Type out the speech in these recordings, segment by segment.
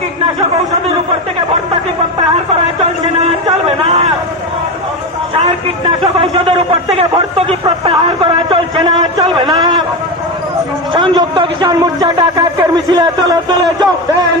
কীটনাশক ঔষধের উপর থেকে ভর্তুকি প্রত্যাহার করা চলছে না, চলবে না। সার কীটনাশক ঔষধের উপর থেকে ভর্তুকি প্রত্যাহার করা চলছে না, চলবে না। সংযুক্ত কিষাণ মোর্চা ডাকাতের মিছিলে দলে দলে যোগ দেন।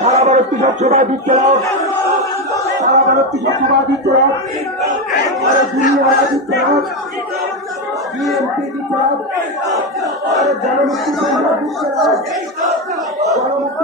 সারা ভারত কৃষক সভা বিপ্লব, সারা ভারত কৃষক সভা বিপ্লব, বিএনপি বিপ্লব, জনমুক্তি সংগ্রাম বিপ্লব, জনমুক্তি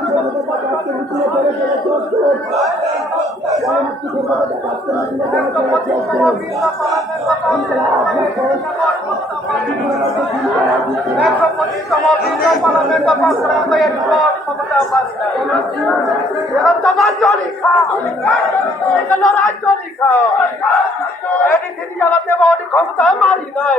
ক্ষমতা মারি নাই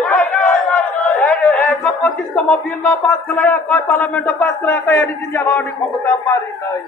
125তম বিল পাস করে পার্লামেন্ট পাস করে এডিসি জায়গাটি ক্ষমতা মারি নাই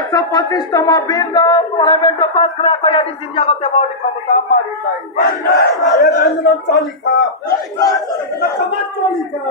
125তম বিল পার্লামেন্ট পাস করে এডিসি জায়গাতে বডি ক্ষমতা মারি নাই আন্দোলন চলিখা সমাজ চলিখা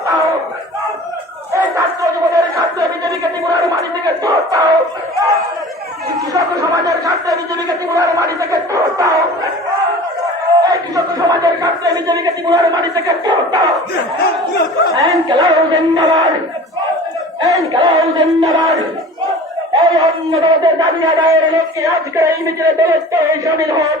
এই অন্যদের দাবি আদায়ের লক্ষ্যে আজকের এই মিছিলে দলের দলে সামিল হন।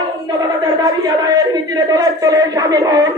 অন্যদের দাবি আদায়ের মিছিলে দলের দলে সামিল হন।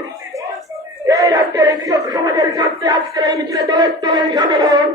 এই রাজ্যের কৃষক সমাজের স্বার্থে আজকের এই মিছিলে দলের দলে সামিল হন।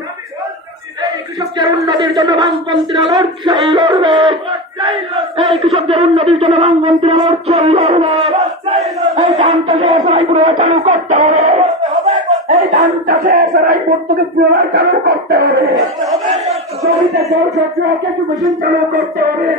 এই কৃষকদের উন্নতির জন্য বামপন্থীরা লড়ছেই লড়বে। এই কৃষকদের উন্নতির জন্য বামপন্থীরা লড়ছেই লড়বে। এই ধান চাষে এসআই পুরো চালু করতে হবে। এই ধান চাষে এসআই ভর্তুকি পুরো চালু করতে হবে। জমিতে জল সেচ মেশিন চালু করতে হবে।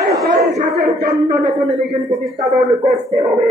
এই জল সেচের জন্য নতুন মেশিন প্রতিস্থাপন করতে হবে।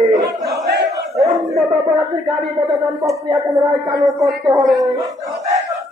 উন্নত প্রজাতির গাড়ি প্রদান প্রক্রিয়া পুনরায় চালু করতে হবে।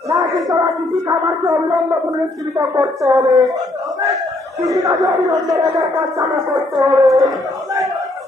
নাকি তারা কৃষি খামারকে অবিলম্বে পুনরুজ্জীবিত করতে হবে। কৃষিকাজে অবিলম্বে রেগার কাজ চালু করতে হবে।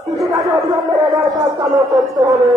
কৃষিকাজে অবিলম্বে রেগার কাজ চালু করতে হবে।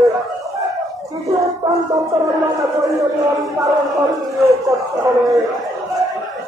কৃষি উৎপাদন দপ্তর অবিলম্বে পরিবেশন কারণ নিয়োগ করতে হবে।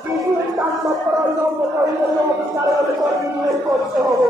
কৃষি উৎপাদন দপ্তর অবিলম্বে পরিবেশন কারণ নিয়োগ করতে হবে।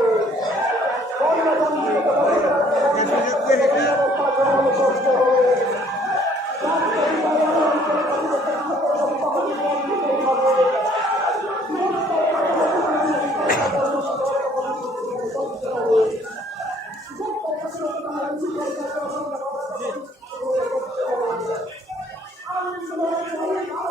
করতে হবে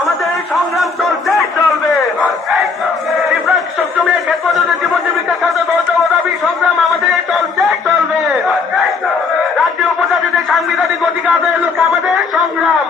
আমাদের সংগ্রাম চলছে চলবে। সপ্তমের ক্ষেত্রে জীবন জীবিকার সাথে দাবি সংগ্রাম আমাদের চলছে চলবে। রাজ্য উপজাতিদের সাংবিধানিক অধিকার আদায়ের লক্ষ্যে আমাদের সংগ্রাম।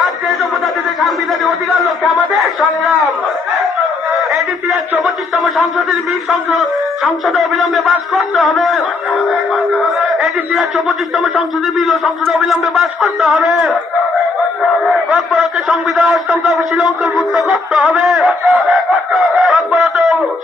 রাজ্যের উপজাতিদের সাংবিধানিক অধিকার লক্ষ্যে আমাদের সংগ্রাম। এডিসি 125তম সংসদের বিল সংসদে অবিলম্বে পাস করতে হবে। এডিসি 125তম সংসদের বিল ও সংসদে অবিলম্বে পাস করতে হবে। সংবিধান অষ্টম তফসিল অন্তর্ভুক্ত করতে হবে।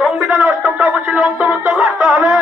সংবিধান অষ্টম তফসিল অন্তর্ভুক্ত করতে হবে।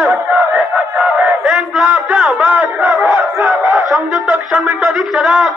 সংযুক্ত কিষাণ মিত্র দিচ্ছে রাগ,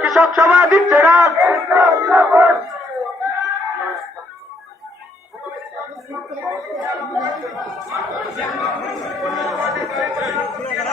কৃষক সভা দিচ্ছে রাগ।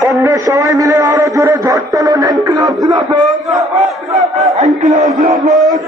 কংগ্রেস সবাই মিলে আরো জোরে ঝড় তোলেন। ইনকিলাব জিন্দাবাদ, ইনকিলাব জিন্দাবাদ,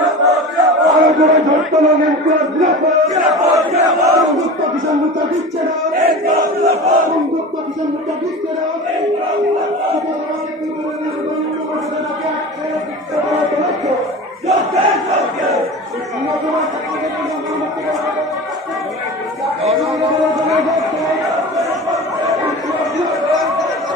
আরো জোরে ঝড় তোলেন। ইনকিলাব জিন্দাবাদ, সংযুক্ত কিষাণ মোর্চা দিচ্ছে না, সংযুক্ত কিষাণ মোর্চা দিচ্ছে না।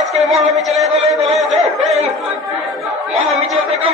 আজকের মহামিছিলে দলে দলে যোগবেন। মহামিছিল থেকে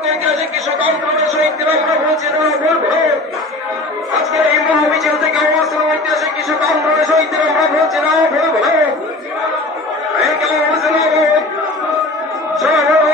ঐতিহাসিক কৃষক আন্দোলনের শহীদদের আমরা বলছি না বলবো। আজকের এই মহামিছিল থেকে ঐতিহাসিক কৃষক আন্দোলনের শহীদদের আমরা বলছি না বলবো।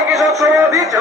কৃষক সভা দিচ্ছ,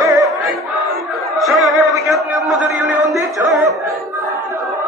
সভাপতি মজুরি ইউনিয়ন দিচ্ছ,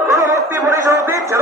পরবর্তী পরিষদ দিচ্ছ।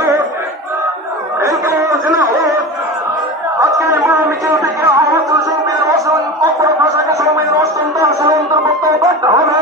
আজকের মহামিছিল থেকে অপর ভাষাকে শ্রমের অষ্টম তহসিল অন্তর্ভুক্ত করতে হবে।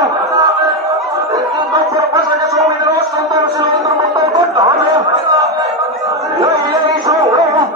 অপর ভাষাকে শ্রমের অষ্টম তহসিল অন্তর্ভুক্ত করতে হবে। এই সংগ্রাম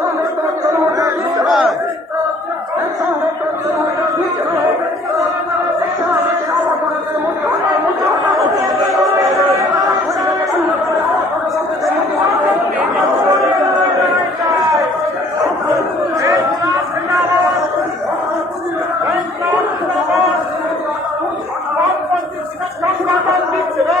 বারবার দিচ্ছে না,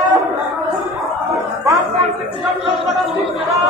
বারবার কৃষক সংগঠন দিচ্ছে না।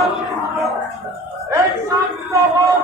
এই সংগ্রাম,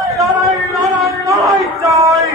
এই লড়াই লড়াই লড়াই চাই,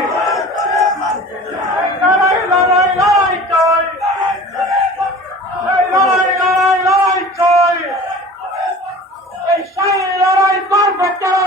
এই লড়াই লড়াই লড়াই চাই, এই লড়াই লড়াই লড়াই চাই। এই সেই লড়াই করবে কে?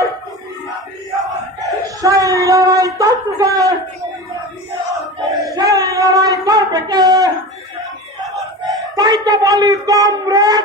সেই লড়াই করবে কে? সেই লড়াই করবে কে? তাই তো বলি কমরেড,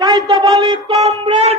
তাই তো বলি কমরেড,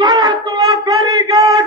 গড়ে তোলা ব্যারিকেড,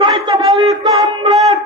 তাই তো বলি কমরেড,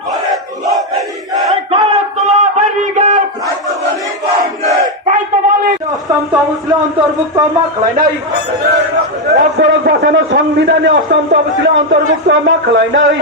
গড়ে তোলা ব্যারিকেড, তাই তো বলি অষ্টম তহসিলে অন্তর্ভুক্ত মাখলাই নাই, অগ্রক বসানো সংবিধানে অষ্টম তহসিলে অন্তর্ভুক্ত মাখলাই নাই।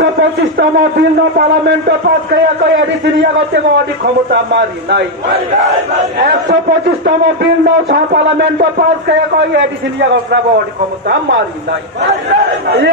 125তম বিল পার্লামেন্ট পাস খাইয়া এডিসিনিয়া করতে অধিক ক্ষমতা মারি নাই। 125তম বিল পার্লামেন্ট পাস খাইয়া এডিসিনিয়া করতে অধিক ক্ষমতা মারি নাই।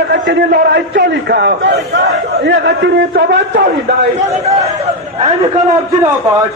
একাচিনি লড়াই চলি খাও, একাচিনি সবাই চলি নাই। এদিকাল অবজিনাবাদ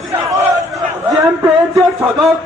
জিএমপি ছদক,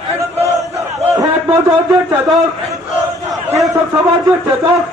খেত মজুর ছদক, কৃষক সমাজের ছদক,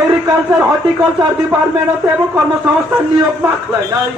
এগ্রিকালচার হর্টিকালচার ডিপার্টমেন্ট এবং কর্মসংস্থান নিয়োগ মাখলাই নাই।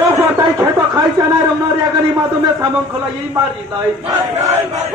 ও বার্তায় খেত খাইছে নাই রঙের রেগানির মাধ্যমে সামন খোলাই মারি নাই।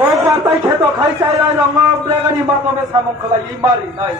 ও বার্তায় খেত খাইছে নাই রঙের রেগানির মাধ্যমে সামন খোলাই মারি নাই।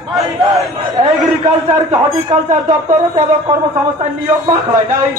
এগ্রিকালচার হর্টিকালচার দপ্তর এবং কর্মসংস্থান নিয়োগ মাখলাই নাই।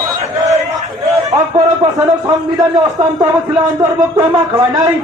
অগ্রক বসানো সংবিধানে অষ্টম তহসিলে অন্তর্ভুক্ত মাখলাই নাই।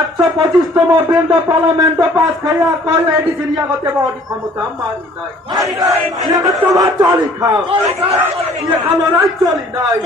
125তম বিল পার্লামেন্ট পাস খাইয়া কয় এডিসিনিয়া করতে অধিক ক্ষমতা মারি নাই। তোমার চলি খাও, এখা লড়াই চলি নাই,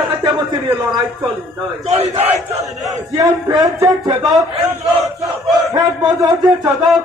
এখা তেমনি লড়াই চলি নাই। জিএমপির যে ছেদক, খেত মজুর যে ছেদক,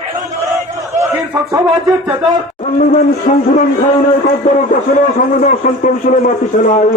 কৃষক সমাজের ছেদক, সংবিধান সংশোধন খাইনে অগ্রক বসানো সংবিধান কমিশনে মাতি ফেলায়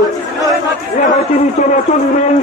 একাচিনি চলাচলি নাই,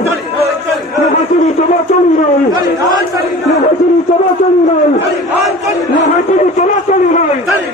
একাচিনি চলাচলি নাই, একাচিনি চলাচলি নাই, একাচিনি চলাচলি নাই,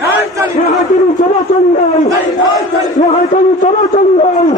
একাচিনি চলাচলি নাই, একাচিনি চলাচলি নাই,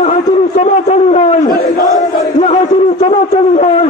একাচিনি চলাচলি নাই, একাচিনি চলাচলি নাই।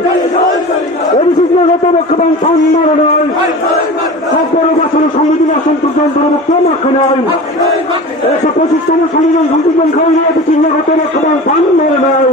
অভিযোগগত বক্তব্য সম্মান নাই, অগ্রক বসানো সংবিধান অসন্তোষ অন্তর্ভুক্ত মাখা নাই। 125তম সংবিধান সংশোধন খাইয়ে এডিসিনিয়া করতে বক্তব্য সম্মান নাই।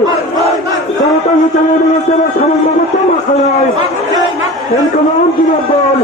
انقلاب জিন্দাবাদ,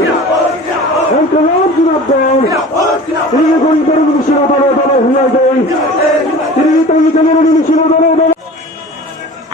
انقلاب জিন্দাবাদ।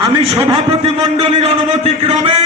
আমি সভাপতি মন্ডলীর অনুমতি ক্রমে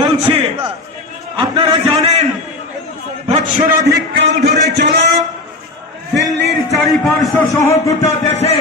বলছি, আপনারা জানেন বৎসরাধিক কাল ধরে চলা দিল্লির চারিপার্শ্ব সহ গোটা দেশে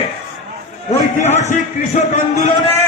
ঐতিহাসিক কৃষক আন্দোলনে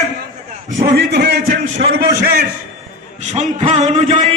শহীদ হয়েছেন সর্বশেষ সংখ্যা অনুযায়ী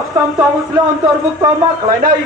অষ্টম তহসিলে অন্তর্ভুক্ত মাখলাই নাই।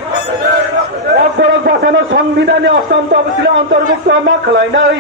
অগ্রক বসানো সংবিধানে অষ্টম তহসিলে অন্তর্ভুক্ত মাখলাই নাই।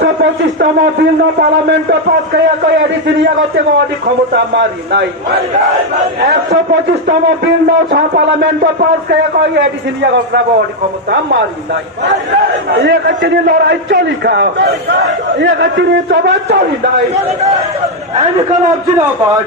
125তম বিল পার্লামেন্ট পাস খাইয়া এডিসিনিয়া করতে অধিক ক্ষমতা মারি নাই। 125তম বিল পার্লামেন্ট পাস খাইয়া এডিসিনিয়া করতে অধিক ক্ষমতা মারি নাই। একাচিনি লড়াই চলি খাও, একাচিনি সবাই চলি নাই। এদিকাল অবজিনাবাদ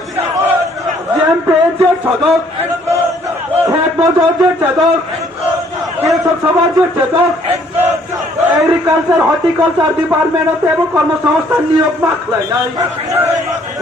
জিএমপির যে ছদক, খেত মজুর ছদক, কৃষক সমাজের ছদক, এগ্রিকালচার হর্টিকালচার ডিপার্টমেন্ট এবং কর্মসংস্থান নিয়োগ মাখলাই নাই।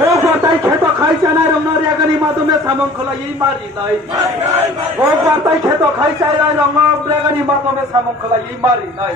ও বার্তায় খেত খাইছে নাই রঙের রেগানির মাধ্যমে সামন খোলাই মারি নাই। ও বার্তায় খেত খাইছে নাই রঙের রেগানির মাধ্যমে সামন খোলাই মারি নাই।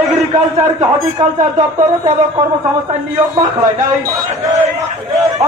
এগ্রিকালচার হর্টিকালচার দপ্তর এবং কর্মসংস্থান নিয়োগ মাখলাই নাই।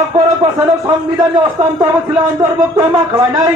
অগ্রক বসানো সংবিধানে অষ্টম তহসিলে অন্তর্ভুক্ত মাখলাই নাই।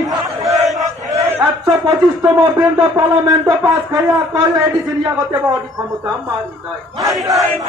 125তম বিল পার্লামেন্ট পাস খাইয়া কয় এডিসি নিয়া করতে বডি ক্ষমতা মারি নাই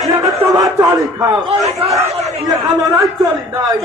ইয়া তোমার চলি খাও ইয়া খালো নাই চলি নাই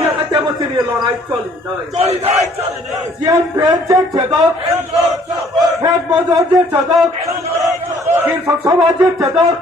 ইয়া করতে বসে লড়াই চলি নাই জিএম ভেজে ছেদক হেড মজুরের ছেদক কৃষক সমাজের ছেদক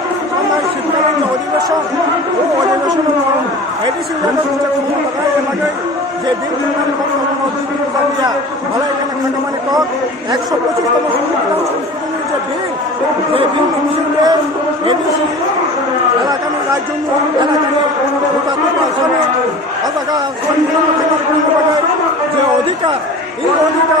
যে অধিকার এই অধিকার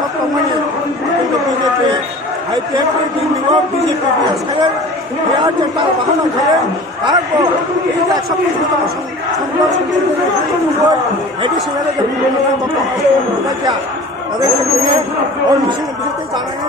বর্তমানে কিন্তু বিজেপি আইপিএফের দিন দিব বিজেপি বিএস খেলে বিহার যে তার বাহানো খেলে তারপর এই যে 125তম সংসদ সংসদের এডিশনালে যে তাদের সঙ্গে ওই মিশনের বিরুদ্ধে জানানো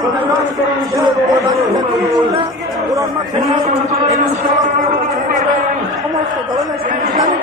সমস্ত ধরনের সাংবিধানিক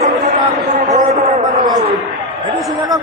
এডিসি জায়গা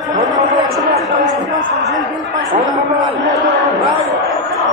সংশোধন বিল পাস প্রায়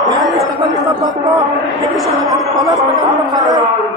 42-43 এডিসি কলেজ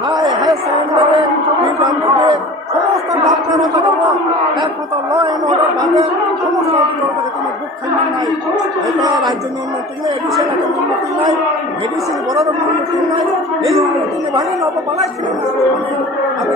হায়ার সেকেন্ডারি বিদ্যালয়ে সমস্ত ডাক্তার একমাত্র ল অ্যান্ড অর্ডার ভাবে সমস্ত অধিকার কোনো বুক খাইমান নাই এটা রাজ্যের উন্নতি নাই এডিসি রাজ্যের উন্নতি নাই এডিসি বড় উন্নতি নাই এই উন্নতি ভালো নবপালাই ছিল আমি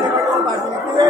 রাজনীতিতে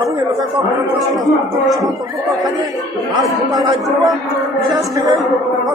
আমি এলাকায় খালি আর গোটা রাজ্য বিশেষ করে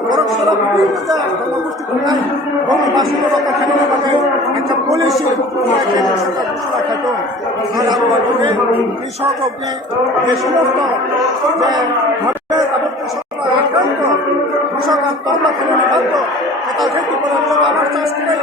গরমসরা বিভিন্ন জনগোষ্ঠী নাই বনবাসীদের খালি একটা পলিসি কেন্দ্র সরকার ঘোষণা খেত আর আমার কৃষক অগ্নি যে সমস্ত যে আক্রান্ত কৃষক আত্মহত্যা করে বাধ্য এটা খেতে করে আবার চাষ করে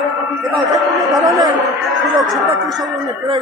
এটা যে কোনো ধরনের সুযোগ সুবিধা কৃষক করে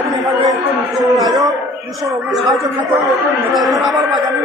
আপনি নায়ক কৃষক সাহায্য খাত এটা আবার বাগানি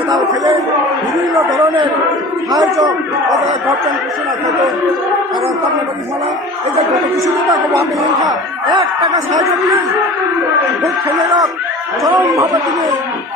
এটাও খেলে বিভিন্ন ধরনের সাহায্য গঠন ঘোষণা খেত কারণ তার মানে এই যে গত কিছুদিন আগে আমি 1 টাকা সাহায্য নেই ভোট খেলে চরমভাবে তিনি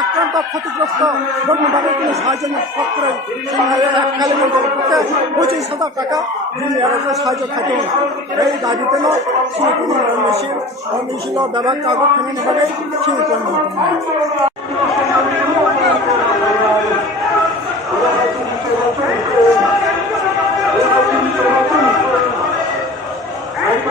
আক্রান্ত ক্ষতিগ্রস্ত ধর্মভাবে তিনি সাহায্য করে 25,000 টাকা তিনি সাহায্য খাইতেন এই দাবিতে শিল্পী মেশিন ব্যবহার কাগজ কিনে নেবে শিল্প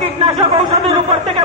কীটনাশক ঔষধের উপর থেকে